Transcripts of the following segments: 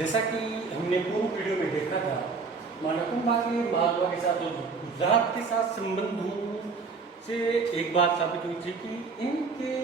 जैसा कि हमने पूर्व वीडियो में देखा था, मानकुंभा के मालवा के साथ और गुजरात के साथ संबंधों से एक बात साबित हुई थी कि इनके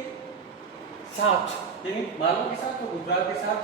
साथ यानी मालवा के साथ और गुजरात के साथ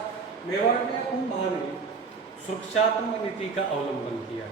मेवाड़ में कुंभा ने सुरक्षात्मक नीति का अवलंबन किया,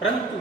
परंतु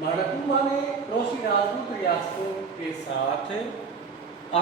मानकुंभा ने पड़ोसी राजपूत रियासतों के साथ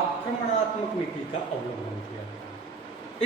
आक्रमणात्मक नीति का अवलंबन किया।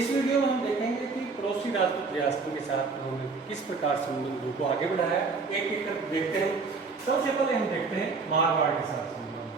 इस वीडियो में हम देखेंगे कि पड़ोसी राजपूत रियासतों के साथ उन्होंने किस प्रकार संबंधों को आगे बढ़ाया। एक एक करके देखते हैं। सबसे पहले हम देखते हैं मारवाड़ के साथ संबंध।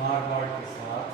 मारवाड़ के साथ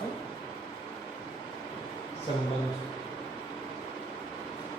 संबंध,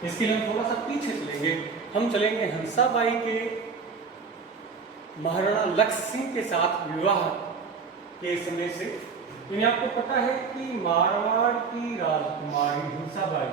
इसके लिए हम थोड़ा सा पीछे चलेंगे। हम चलेंगे हंसाबाई के महाराणा लक्ष्य सिंह के साथ विवाह के समय से। इन्हें आपको पता है कि मारवाड़ की राजकुमारी हंसाबाई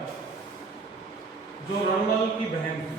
जो रणमल की बहन थी,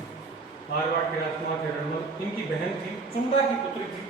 मारवाड़ के राजकुमार थे रणमल, इनकी बहन थी, चुंडा की पुत्री थी,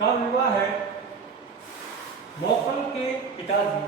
का विवाह है मौफल के पिताजी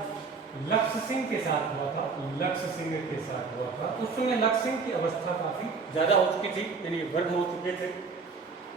लक्ष्य सिंह के साथ हुआ था। लक्ष्य सिंह के साथ हुआ था। उस समय लक्ष्य सिंह की अवस्था काफी ज्यादा हो चुकी थी, यानी वृद्ध हो चुके थे,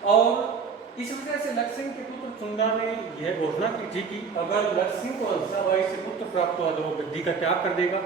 और इस वजह से लक्ष्य सिंह के पुत्र चुंडा ने यह घोषणा की थी कि अगर लक्ष्य सिंह को हंसाबाई से पुत्र प्राप्त हुआ तो वो गद्दी का त्याग कर देगा।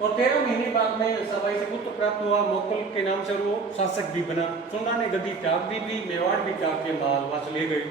और 13 महीने बाद में हंसाबाई से पुत्र प्राप्त हुआ, मोकल के नाम से वो शासक भी बना। चुंडा ने गद्दी त्याग दी भी, मेवाड़ भी त्याग के मालवा चले गए।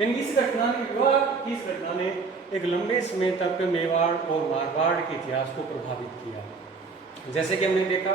लेकिन इस घटना ने, विवाह की इस घटना ने एक लंबे समय तक मेवाड़ और मारवाड़ के इतिहास को प्रभावित किया। जैसे कि हमने देखा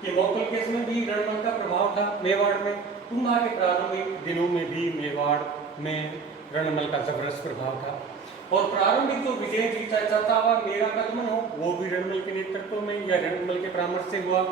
कि मोकल केस में भी रणमल का प्रभाव था मेवाड़ में, कुंभा के प्रारंभिक दिनों में भी मेवाड़ में रणमल का जबरदस्त प्रभाव था। और प्रारंभिक जो विजय थी, चाहे चौथावा मेरा कदमन हो, वो भी रणमल के नेतृत्व में या रणमल के परामर्श से हुआ।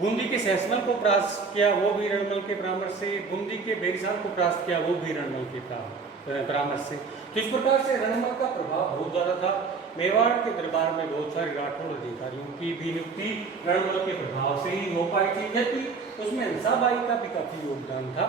बूंदी के सहसमल को परास्त किया, वो भी रणमल के परामर्श से। बूंदी के बेरिसाल को परास्त किया, वो भी रणमल के परामर्श से। तो इस प्रकार से रणमल का प्रभाव बहुत ज्यादा था। मेवाड़ के दरबार में बहुत सारे राठौड़ अधिकारियों की भी नियुक्ति रणमल के प्रभाव से ही हो पाई थी, जबकि उसमें हंसाबाई का भी काफी योगदान था।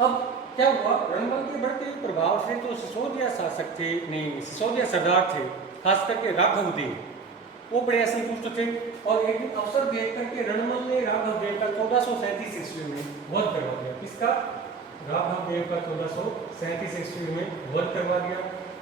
अब क्या हुआ, रणमल के बढ़ते प्रभाव से जो सिसोदिया शासक थे, नहीं सिसोदिया सरदार थे, खास करके राघव देव, वो बड़े असंतुष्ट थे। और एक दिन अवसर देख करके रणमल ने राघव देव का 1437 ईस्वी में वध करवा दिया। किसका? राघव देव का 1437 ईस्वी में वध करवा दिया।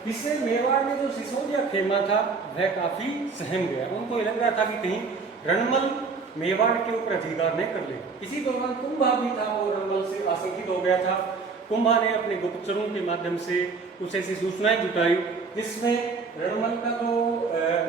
इससे मेवाड़ में जो सिसोदिया खेमा था वह काफी सहम गया। उनको लग रहा था कि कहीं रणमल मेवाड़ के ऊपर अधिकार नहीं कर ले। इसी दौरान कुंभा भी था, वो रणमल से आशंकित हो गया था। कुंभा ने अपने गुप्तचरों के माध्यम से कुछ ऐसी सूचनाएं जुटाई जिसमें रणमल का जो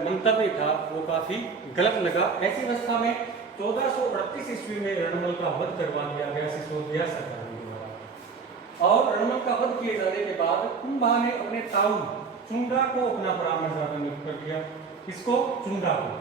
मंतव्य था वो काफी गलत लगा। ऐसी अवस्था में 1438 ईस्वी में रणमल का वध करवा दिया गया सिसोदिया सरकार द्वारा। और रणमल का वध किए जाने के बाद कुंभा ने अपने ताऊ चुंडा को अपना परामर्शदाता नियुक्त कर दिया। किसको? चुंडा को।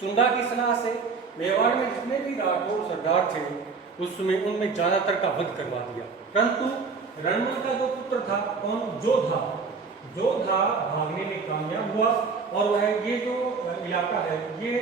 चुंडा की सलाह से मेवाड़ में जितने भी राठौड़ सरदार थे उस समय उनमें ज्यादातर का वध करवा दिया। परंतु रणमल का जो पुत्र था, कौन? जोधा। जोधा भागने में कामयाब हुआ, और वह ये जो इलाका है ये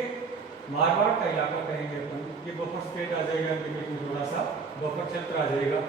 मारवाड़ का इलाका कहेंगे अपन, ये बफर स्टेट आ जाएगा, थोड़ा सा बफर क्षेत्र आ जाएगा।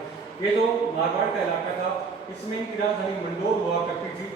ये जो मारवाड़ का इलाका था इसमें इनकी राजधानी मंडोर हुआ करती थी।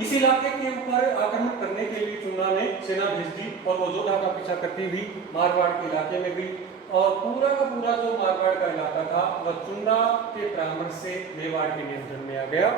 इस इलाके के ऊपर आक्रमण करने के लिए चुंडा ने सेना भेज दी, और वो जोधा का पीछा करती हुई मारवाड़ के इलाके में भी, और पूरा का पूरा जो मारवाड़ का इलाका था वह चुंडा के परामर्श से मेवाड़ के नियंत्रण में आ गया।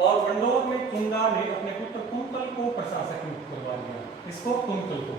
और मंडोर में चुंडा ने अपने पुत्र कुंतल को प्रशासक नियुक्त करवा दिया। इसको? कुंतल को।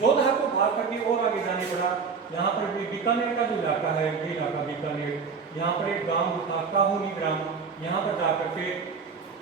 जोधा को भाग करके और आगे जाने पड़ा। यहाँ पर भी बीकानेर का जो इलाका है, ये इलाका बीकानेर, यहाँ पर एक गांव था काहुनी ग्राम, यहाँ पर जाकर के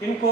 इनको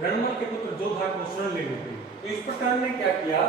रणमल के पुत्र जोधा को शरण लेने गई। तो इस प्रकार ने क्या किया,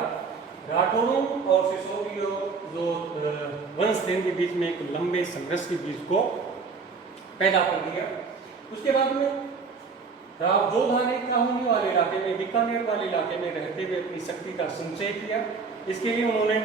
राठौरों और सिसोदियों जो वंश थे के बीच में एक लंबे संघर्ष के बीच को पैदा कर दिया। उसके बाद में जोधा ने काहुनी वाले इलाके में, बीकानेर वाले इलाके में रहते हुए अपनी शक्ति का संचय किया। इसके लिए उन्होंने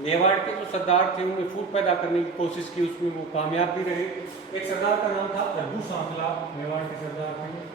मेवाड़ के जो सरदार थे उनमें फूट पैदा करने की कोशिश की, उसमें वो कामयाब भी रहे। एक सरदार का नाम था अरबू सांखला, मेवाड़ के सरदार थे।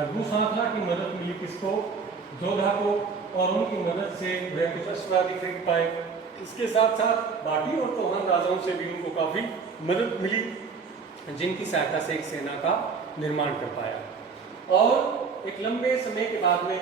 अरबू सांखला की मदद मिली किसको? जोधा को, और उनकी मदद से वह कुछ अस्त्रादि खरीद पाए। इसके साथ साथ बाकी और चौहान राजाओं से भी उनको काफी मदद मिली, जिनकी सहायता से एक सेना का निर्माण कर पाया। और एक लंबे समय के बाद में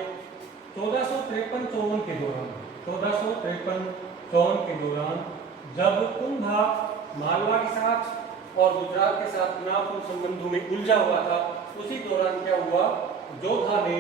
1453-54 के दौरान 1453-54 के दौरान जब कुंभा मालवा के साथ और गुजरात के साथ तनावपूर्ण संबंधों में उलझा हुआ था, उसी दौरान क्या हुआ, जोधा ने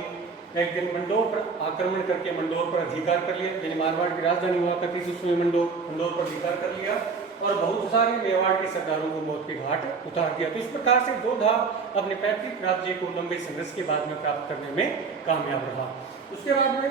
एक दिन मंडोर पर आक्रमण करके मंडोर पर अधिकार कर लिया, यानी मारवाड़ की राजधानी हुआ करती थी उसमें मंडोर पर अधिकार कर लिया और बहुत सारे मेवाड़ के सरदारों को मौत के घाट उतार दिया। तो इस प्रकार से जोधा अपने पैतृक राज्य को लंबे संघर्ष के बाद में प्राप्त करने में कामयाब रहा। उसके बाद में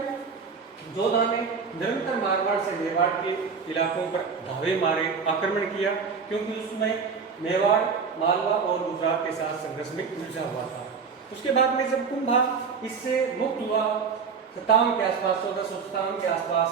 जोधा ने निरंतर मारवाड़ से मेवाड़ के इलाकों पर धावे मारे, आक्रमण किया, क्योंकि उसमें मेवाड़, मालवा और गुजरात के साथ संघर्ष में उलझा हुआ था। उसके बाद में जब कुंभा इससे मुक्त हुआ 57 के आसपास, 1457 के आसपास,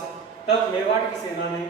तब मेवाड़ की सेना ने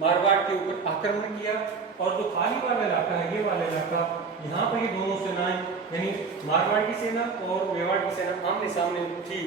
मारवाड़ के ऊपर आक्रमण किया और जो खाली वाला इलाका है, ये वाला इलाका, यहाँ पर ये दोनों सेनाएं यानी मारवाड़ की सेना और मेवाड़ की सेना आमने सामने थी।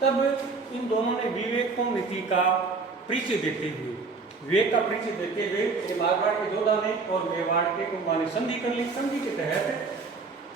तब इन दोनों ने विवेकपूर्ण नीति का परिचय देते हुए मारवाड़ के जोधा ने और मेवाड़ के कुंभा ने संधि कर ली। संधि के तहत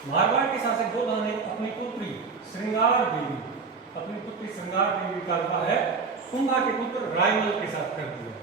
मारवाड़ के शासक जोधा ने अपनी पुत्री श्रृंगार देवी का विवाह है कुंभा के पुत्र रायमल के साथ कर दिया।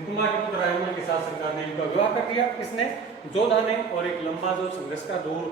कुंभा के पुत्र रायमल के साथ श्रृंगार देवी का विवाह कर दिया इसने, जोधा ने, और एक लंबा जो संघर्ष का दौर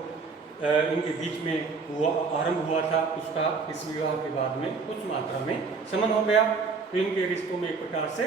इनके बीच में आरंभ हुआ था, उसका इस विवाह के बाद में कुछ मात्रा में शमन हो गया। तो इनके रिश्तों में एक प्रकार से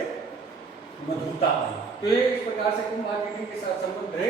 मधुरता आई। तो ये इस प्रकार से कुंभा के साथ संबंध रहे,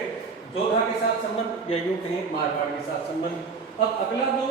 जोधा के साथ संबंध, या यूं कहें मारवाड़ के साथ संबंध। अब अगला जो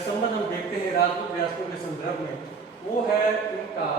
संबंध हम देखते हैं राजपूत रियासतों के संदर्भ में, वो है इनका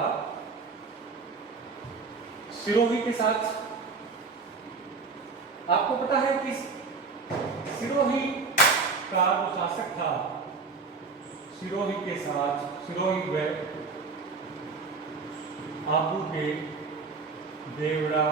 सिरोही के साथ। आपको पता है कि सिरोही का जो शासक था, सिरोही के साथ, सिरोही व आबू के देवड़ा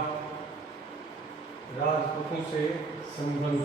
राजपूतों से संबंध।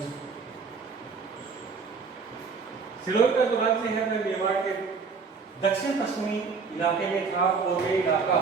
सिरोही का जो राज्य है वह मेवाड़ के दक्षिण पश्चिमी इलाके में था और ये इलाका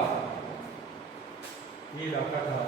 था,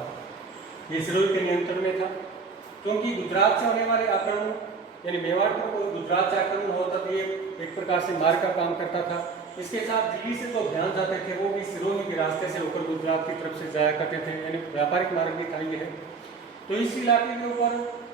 ये सिरोही के नियंत्रण में था। क्योंकि गुजरात से होने वाले आक्रमण, यानी मेवाड़ पर कोई गुजरात से आक्रमण होता तो ये एक प्रकार से मार्ग का काम करता था। इसके साथ दिल्ली से जो अभियान जाते थे वो भी सिरोही के रास्ते से होकर गुजरात की तरफ से जाया करते थे, यानी व्यापारिक मार्ग भी था ये है। तो इस इलाके के ऊपर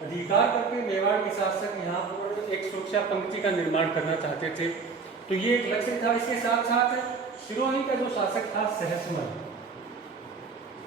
अधिकार करके मेवाड़ के शासक यहाँ पर एक सुरक्षा पंक्ति का निर्माण करना चाहते थे, तो ये एक लक्ष्य था। इसके साथ साथ सिरोही का जो शासक था सहसमल,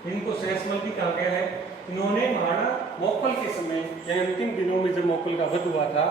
इनको सहसमल भी कहा गया है। इन्होंने महाराणा मोक्कल के समय, यानी अंतिम दिनों में जब मोक्कल का वध हुआ था,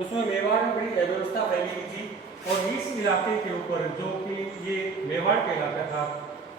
उसमें मेवाड़ में बड़ी अव्यवस्था फैली हुई थी और इस इलाके के ऊपर, जो कि ये मेवाड़ का इलाका था,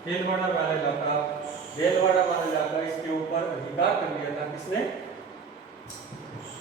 देलवाड़ा वाला इलाका, इसके ऊपर अधिकार कर लिया था किसने?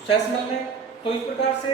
सहसमल ने। तो इस प्रकार से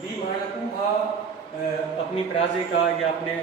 भी महाराणा कुंभा अपनी पराजय का या अपने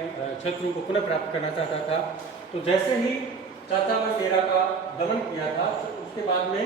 शत्रु को पुनः प्राप्त करना चाहता था। तो जैसे ही चाचा मेरा का दमन किया था, तो उसके बाद में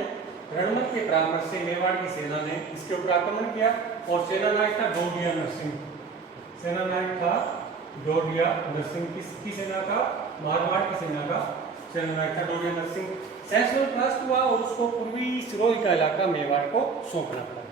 रणमल के परामर्श से मेवाड़ की सेना ने इसके ऊपर आक्रमण किया और सेनानायक था डोडिया नरसिंह। किसकी सेना का? मारवाड़ की सेना का सेनानायक था डोडिया नरसिंह। सहसमल परास्त हुआ और उसको पूर्वी सिरोही का इलाका मेवाड़ को सौंपना पड़ा।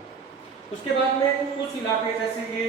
उसके बाद में कुछ इलाके, जैसे ये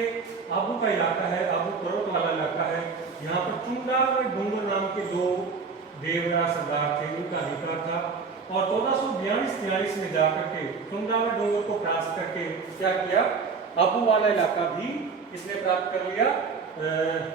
आबू का इलाका है, आबू पर्वत वाला इलाका है, यहाँ पर चुंडा व डूंगर नाम के दो देवरा सरदार थे, उनका अधिकार था। और 1442-43 में जाकर के चुंडा व डूंगर को परास्त करके क्या किया, आबू वाला इलाका भी इसने प्राप्त कर लिया,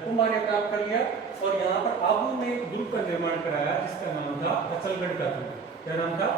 कुंभा ने प्राप्त कर लिया। और यहाँ पर आबू में एक दुर्ग का निर्माण कराया जिसका नाम था अचलगढ़ का दुर्ग। क्या नाम था?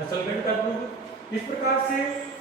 अचलगढ़ का दुर्ग। इस प्रकार से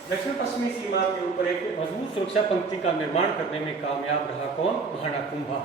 दक्षिण पश्चिमी सीमा के ऊपर एक मजबूत सुरक्षा पंक्ति का निर्माण करने में कामयाब रहा कौन? महाराणा कुंभा।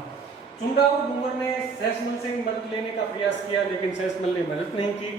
चुंडा और डूंगर ने सहसमल से मदद लेने का प्रयास किया, लेकिन सहसमल ने मदद नहीं की।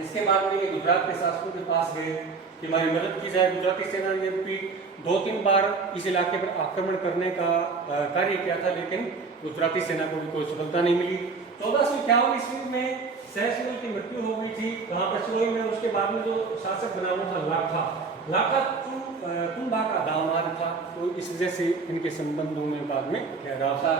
इसके बाद में ये गुजरात के शासकों के पास गए कि हमारी मदद की जाए। गुजराती सेना ने भी 2-3 बार इस इलाके पर आक्रमण करने का कार्य किया था, लेकिन गुजराती सेना को भी कोई सफलता नहीं मिली। 1451 ईस्वी में सहसमल की मृत्यु हो गई थी वहाँ पर सिरोही में। उसके बाद में जो शासक बना हुआ था लाखा कुंभा का दामाद था, तो इस वजह से इनके संबंधों में बाद में गहराव आ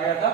गया था।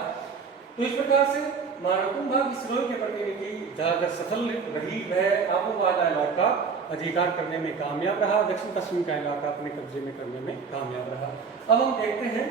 तो इस प्रकार से महाराणा कुंभा की सिरोही के प्रतिनिधि ज्यादातर सफल रही। वह आबू वाला इलाका अधिकार करने में कामयाब रहा, दक्षिण पश्चिम का इलाका अपने कब्जे में करने में कामयाब रहा। अब हम देखते हैं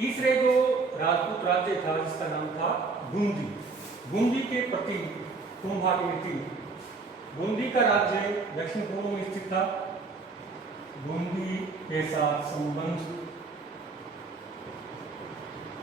तीसरे जो राजपूत राज्य था जिसका नाम था बूंदी, बूंदी के प्रति कुंभा की नीति, बूंदी का राज्य दक्षिण पूर्व में स्थित था। बूंदी के साथ संबंध,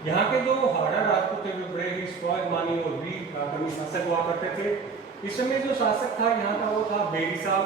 यहाँ के जो हाड़ा राजपूत थे वे बड़े ही स्वाभिमानी और वीर पराक्रमी शासक हुआ करते थे। इस समय जो शासक था यहाँ का वो था बेरिसाल।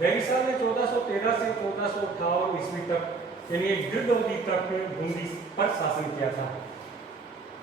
बेरिसाल ने 1413 से 1458 ईस्वी तक यानी एक दीर्घ अवधि तक बूंदी पर शासन किया था।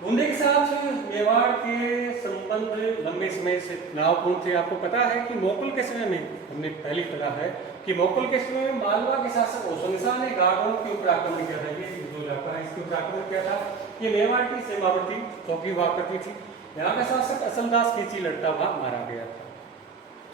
बूंदी के साथ मेवाड़ के संबंध लंबे समय से तनावपूर्ण थे। आपको पता है कि मोगल के समय में, हमने पहले पढ़ा है कि मोगल के समय में मालवा के शासक होशंगाबाद ने गाड़ों के ऊपर आक्रमण किया था। ये जो इलाका है इसके ऊपर आक्रमण किया था। ये मेवाड़ की सीमावर्ती चौकी हुआ करती थी। यहाँ का शासक असलदास खींची लड़ता हुआ मारा गया था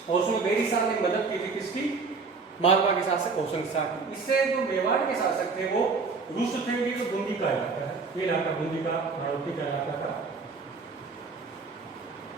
और उसमें बेरिसाल ने मदद की थी किसकी? मालवा के शासक होशंगाबाद की। इससे जो मेवाड़ के शासक थे वो रूस थे। ये जो बूंदी का इलाका है, ये इलाका बूंदी का हाड़ौती का इलाका था।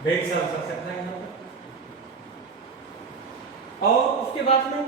बेरिसाल शासक था यहाँ पर। और उसके बाद में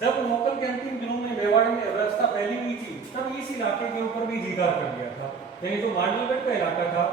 जब मुगल के अंतिम दिनों में मेवाड़ में अव्यवस्था फैली हुई थी तब इस इलाके के ऊपर भी अधिकार कर लिया था। यानी जो मांडलगढ़ का इलाका था,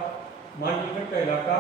मांडलगढ़ का इलाका,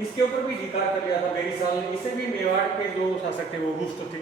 इसके ऊपर भी अधिकार कर लिया था बेरिसाल ने। इसे भी मेवाड़ के जो शासक थे वो रुष्ट थे।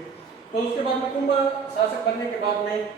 तो उसके बाद में कुंभा शासक बनने के बाद में,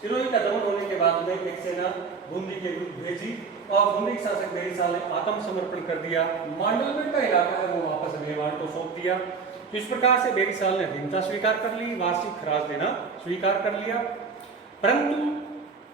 सिरोही का दमन होने के बाद में एक सेना बूंदी के विरुद्ध भेजी और बूंदी के शासक बेरिसाल ने आत्मसमर्पण कर दिया। मांडलगढ़ का इलाका है वो वापस मेवाड़ को सौंप दिया। तो इस प्रकार से बेरिसाल ने अधीनता स्वीकार कर ली, वार्षिक खराज देना स्वीकार कर लिया। परंतु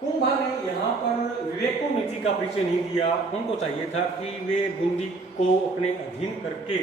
कुंभा ने यहाँ पर विवेको नीति का परिचय नहीं दिया। उनको चाहिए था कि वे बूंदी को अपने अधीन करके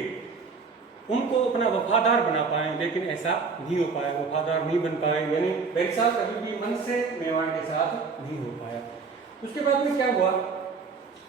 उनको अपना वफादार बना पाए, लेकिन ऐसा नहीं हो पाया, वफादार नहीं बन पाए। यानी बेरिसाल कभी भी मन से मेवाड़ के साथ नहीं हो पाया। उसके बाद में क्या हुआ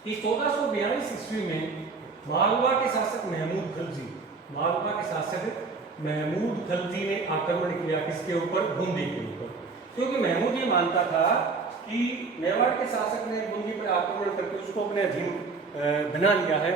कि 1442 ईस्वी में मालवा के शासक महमूद खलजी, मालवा के शासक महमूद खलजी ने आक्रमण किया किसके ऊपर? बूंदी के ऊपर। क्योंकि महमूद ये मानता था कि मेवाड़ के शासक ने बूंदी पर आक्रमण करके उसको अपने अधीन बना लिया है,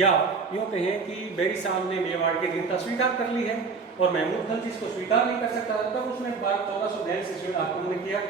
या यूँ कहें कि बेरिसाल ने मेवाड़ की अधीनता स्वीकार कर ली है और महमूद खलजी इसको स्वीकार नहीं कर सकता। तब उसने 1442 ईस्वी में आक्रमण किया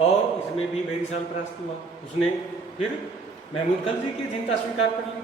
और इसमें भी बेरिसाल परास्त हुआ। उसने फिर महमूद खलजी की अधीनता स्वीकार कर ली।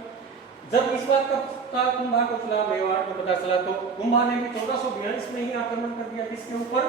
जब इस बात का कुंभा को चला, मेवाड़ को पता चला, तो कुंभा ने भी 1442 में ही आक्रमण कर दिया किसके ऊपर?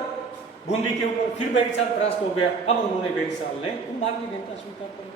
बूंदी के ऊपर। फिर बेरिसाल परास्त हो गया। अब उन्होंने बेरिसाल ने कुंभा की अधीनता स्वीकार कर ली।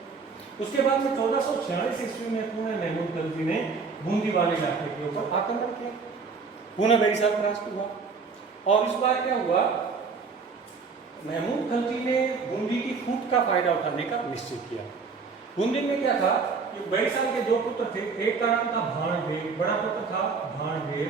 उसके बाद में 1446 ईस्वी में पुनः महमूद खलजी ने बूंदी वाले इलाके के ऊपर आक्रमण किया, पुनः बेरिसाल परास्त हुआ। और इस बार क्या हुआ? महमूद खलजी ने बूंदी की फूट का फायदा उठाने का निश्चय किया। बूंदी में क्या था कि बेरिसाल के दो पुत्र थे, एक का नाम था भाणदेव, बड़ा पुत्र था भाणदेव,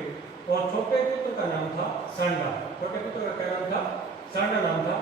और छोटे पुत्र का नाम था सांडा। छोटे पुत्र का क्या नाम था? सांडा नाम था।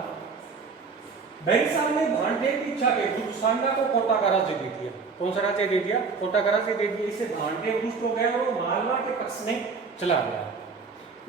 बेरिसाल ने भाणदेव की इच्छा के विरुद्ध सांडा को कोटा का राज्य दे दिया। कौन सा राज्य दे दिया? कोटा का राज्य दे दिया। इससे भाणदेव रुष्ट हो गया और वो मालवा के पक्ष में चला गया।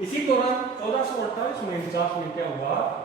इसी दौरान 1448 में 49 में क्या हुआ?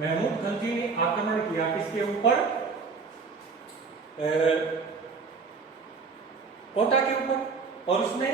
महमूद खलजी ने आक्रमण किया किसके ऊपर? कोटा के ऊपर। और उसमें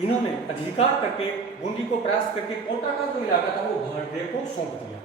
इन्होंने अधिकार करके बूंदी को परास्त करके कोटा का जो इलाका था वो भाणदेव को सौंप दिया।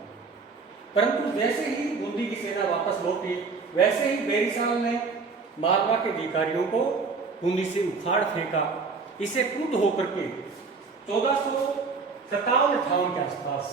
परंतु जैसे ही बूंदी की सेना वापस लौटी वैसे ही बेरिसाल ने मालवा के अधिकारियों को बूंदी से उखाड़ फेंका। इसे क्रुद्ध होकर के 1457-58 के आसपास,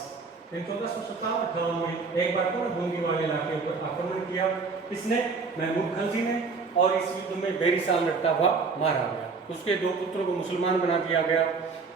1457-58 में एक बार तो बूंदी वाले इलाके पर आक्रमण किया इसने, महमूद खलजी ने, और इस युद्ध में बेरिसाल लड़ता हुआ मारा गया। उसके दो पुत्रों को मुसलमान बना दिया गया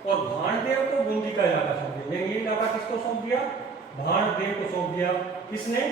और भाणदेव को बूंदी का इलाका सौंप दिया। ये इलाका किसको सौंप दिया? भाणदेव को सौंप दिया। किसने?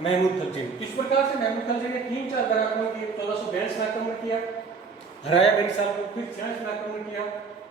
महमूद खलजी ने। इस प्रकार से महमूद खलजी ने 3-4 बार आक्रमण किए। 1442 में आक्रमण किया, हराया बेरिसाल को, फिर 46 में आक्रमण किया,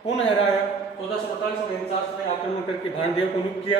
पुनः हराया, 1442 में 49 में आक्रमण करके भाणदेव को लुप्त किया।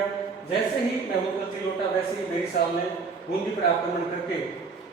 जैसे ही महमूद खलजी लौटा वैसे ही बेरिसाल ने बूंदी पर आक्रमण करके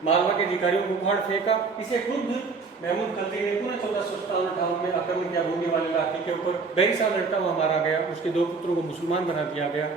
मालवा के अधिकारियों को उखाड़ फेंका। इसे खुद महमूद खलजी ने पुनः 1457-58 में आक्रमण किया बूंदी वाले इलाके के ऊपर। बेरिसाल लड़ता हुआ मारा गया, उसके दो पुत्रों को मुसलमान बना दिया गया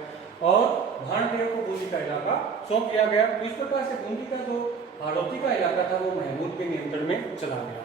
और भाणदेव को बूंदी का इलाका सौंप दिया गया। तो इस प्रकार से बूंदी का जो हाड़ौती का इलाका था वो महमूद के नियंत्रण में चला गया।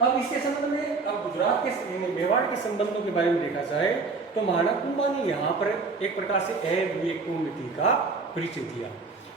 अब इसके संबंध में, अब गुजरात के मेवाड़ के संबंधों के बारे में देखा जाए तो महाराणा कुंभा ने यहाँ पर एक प्रकार से अविवेको नीति का परिचय दिया।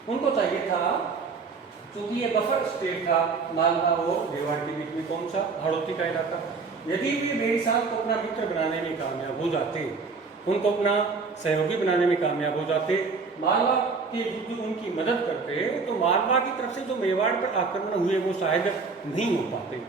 उनको चाहिए था क्योंकि ये बफर स्टेट था मालवा और मेवाड़ के बीच में, कौन सा, हाड़ौती का इलाका। यदि वे बेमिसाल को अपना मित्र बनाने में कामयाब हो जाते, उनको अपना सहयोगी बनाने में कामयाब हो जाते, मालवा के युद्ध उनकी मदद करते, तो मालवा की तरफ से जो मेवाड़ पर आक्रमण हुए वो शायद नहीं हो पाते।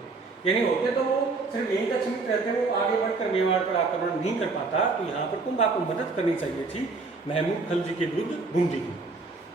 यानी होते तो वो सिर्फ यहीं तक सीमित रहते, वो आगे बढ़कर मेवाड़ पर आक्रमण नहीं कर पाता। तो यहाँ पर कुंभा को मदद करनी चाहिए थी महमूद खलजी के विरुद्ध बूंदी की।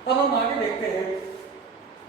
अब हम आगे देखते हैं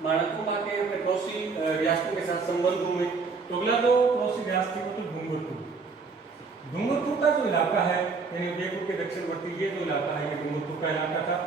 माणक कुंभा के अपने पड़ोसी रियासतों के साथ संबंधों में। तो अगला जो पड़ोसी रियासत थी वो तो डूंगरपुर। डूंगरपुर का जो इलाका है, यानी उदयपुर के दक्षिणवर्ती ये जो इलाका है, ये डूंगरपुर का इलाका था।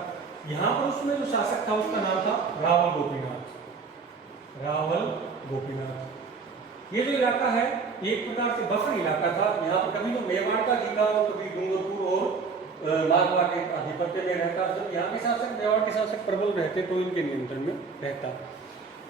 यहाँ पर उसमें जो शासक था उसका नाम था रावल गोपीनाथ। रावल गोपीनाथ। ये जो इलाका है एक प्रकार से बफर इलाका था। यहाँ पर कभी जो मेवाड़ का जिला और कभी डूंगरपुर और मालवा के आधिपत्य में रहता। जब यहाँ के शासक मेवाड़ के शासक प्रबल रहते तो इनके नियंत्रण में रहता।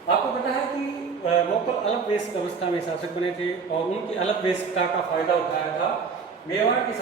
आपको पता है कि मोगल अलग वेश अवस्था में शासक बने थे और उनकी अलग वेशता का फायदा उठाया था मेवाड़ के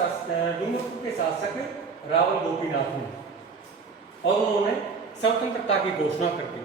डूंगरपुर के शासक रावल गोपीनाथ ने, और उन्होंने स्वतंत्रता की घोषणा कर दी।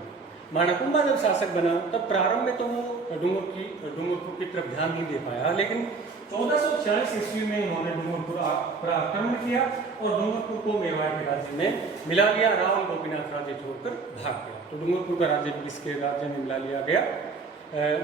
माणकुंभा जब शासक बना तब प्रारंभ में तो वो डूंगरपुर की तरफ ध्यान नहीं दे पाया, लेकिन 1446 ईस्वी में उन्होंने डूंगरपुर पर आक्रमण किया और डूंगरपुर को मेवाड़ के राज्य में मिला लिया। रावल गोपीनाथ राज्य छोड़कर भाग गया, तो डूंगरपुर का राज्य इसके राज्य में मिला लिया गया।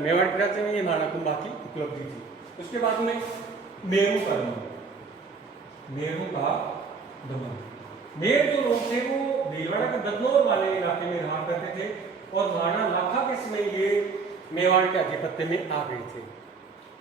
मेवाड़ के राज्य में ये माणकुंभा की उपलब्धि थी। उसके बाद में मेरू का दमन। मेरू का दमन। मेर जो लोग थे वो भीलवाड़ा के ददनौर वाले इलाके में रहा करते थे और महाराणा लाखा के समय ये मेवाड़ के आधिपत्य में आ गए थे।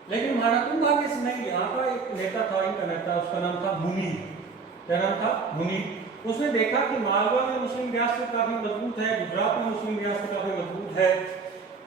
लेकिन माणकुंभा के समय यहाँ का एक नेता था, इनका नेता, उसका नाम था मुनीर। क्या नाम था? मुनीर। उसने देखा कि मालवा में मुस्लिम रियासत काफी मजबूत है, गुजरात में मुस्लिम रियासत काफी मजबूत है,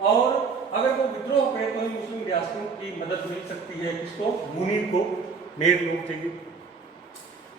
और अगर वो विद्रोह करे तो मुस्लिम रियासतों की मदद मिल सकती है। किसको? मुनीर को। मेर लोग थे,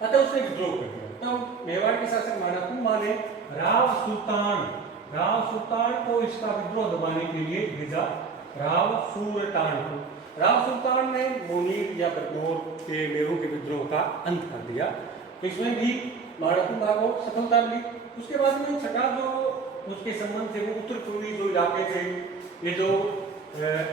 अतः उसने विद्रोह कर दिया। तब मेवाड़ के शासक माणकुंभा ने राव सुल्तान को इसका विद्रोह दबाने के लिए भेजा। राव सुल्तान ने मुनीर या बरनौर के मेरू के विद्रोह का अंत कर दिया। इसमें भी माणकुंभा को सफलता मिली। उसके बाद में छठा जो उसके संबंध थे वो उत्तर पूर्वी जो इलाके थे, ये जो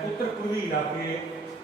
उत्तर पूर्वी इलाके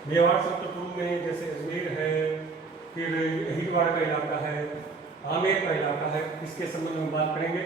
मेवाड़ से उत्तर पूर्व में जैसे अजमेर है, फिर हीरवाड़ का इलाका है, आमेर का इलाका है, इसके संबंध में बात करेंगे।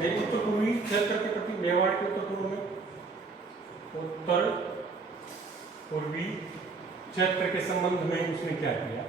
लेकिन उत्तर पूर्वी क्षेत्र के प्रति मेवाड़ के उत्तर पूर्व में उत्तर पूर्वी क्षेत्र के संबंध में उसने क्या किया?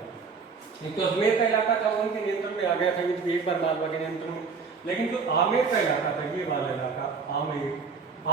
एक तो अजमेर का इलाका था, उनके नियंत्रण में आ गया था, ये एक बार मालवा के नियंत्रण में। लेकिन जो आमेर का इलाका था, ये वाला इलाका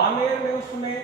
आमेर में उसमें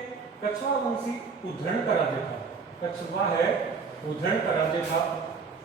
कछवा वंशी उद्धरण का राज्य था। कछवा है, उद्धरण का राज्य था,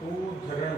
उद्धरण।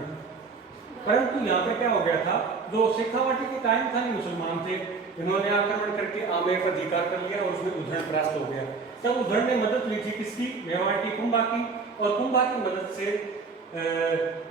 परंतु यहाँ पे क्या हो गया था, जो शेखावाटी के कायम खानी मुसलमान थे, इन्होंने आक्रमण करके आमेर पर अधिकार कर लिया और उसमें उद्धरण परास्त हो गया। तब उद्धरण ने मदद ली थी किसकी? मेवाड़ की, कुंभा की, और कुंभा की मदद से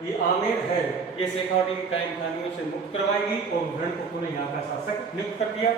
ये आमेर है ये शेखावाटी की कायम खानियों से मुक्त करवाएगी और उद्धरण को पुनः यहाँ का शासक नियुक्त कर दिया।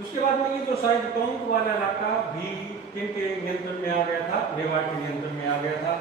उसके बाद में ये जो शायद टोंक वाला इलाका भी किनके नियंत्रण में आ गया था? मेवाड़ के नियंत्रण में आ गया था।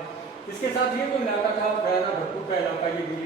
इसके साथ ये जो इलाका था राणा भरतपुर का इलाका, ये भी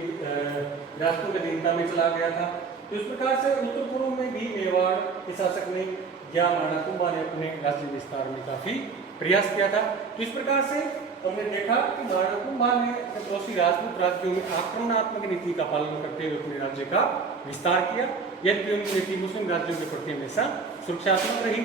राजपूत के अधीनता में चला गया था। तो इस प्रकार से उत्तर पूर्व में भी मेवाड़ के शासक ने या माणकुंभा ने अपने राज्य विस्तार में काफी प्रयास किया था। तो इस प्रकार से हमने देखा कि माणकुंभा ने पड़ोसी राजपूत राज्यों में आक्रमणात्मक नीति का पालन करते हुए अपने राज्य का विस्तार किया, यद्यपि उनकी नीति मुस्लिम राज्यों के प्रति हमेशा सुरक्षात्मक रही।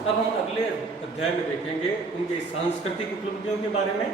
अब हम अगले अध्याय में देखेंगे उनके सांस्कृतिक उपलब्धियों के बारे में।